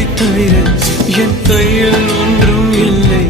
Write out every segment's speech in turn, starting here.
உன்னை தவிர என் கையில் ஒன்றும் இல்லை,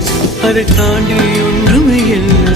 அதை தாண்டி ஒன்றுமே இல்லை.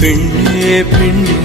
பெண்ணே பெண்ணே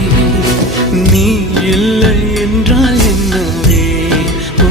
நீ இல்லை என்றால் என்னவே? ஓ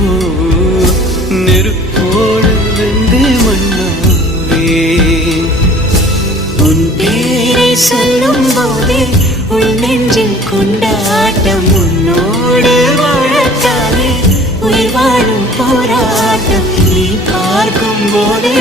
நெருப்போடு வெந்தே மண்ணாவே. உன் பேரை சொல்லும் போதே உன் நெஞ்சில் கொண்டாட்டம், உன்னோடு வாழத்தானே உயிர் வாழும் போராட்டம். நீ பார்க்கும் போதே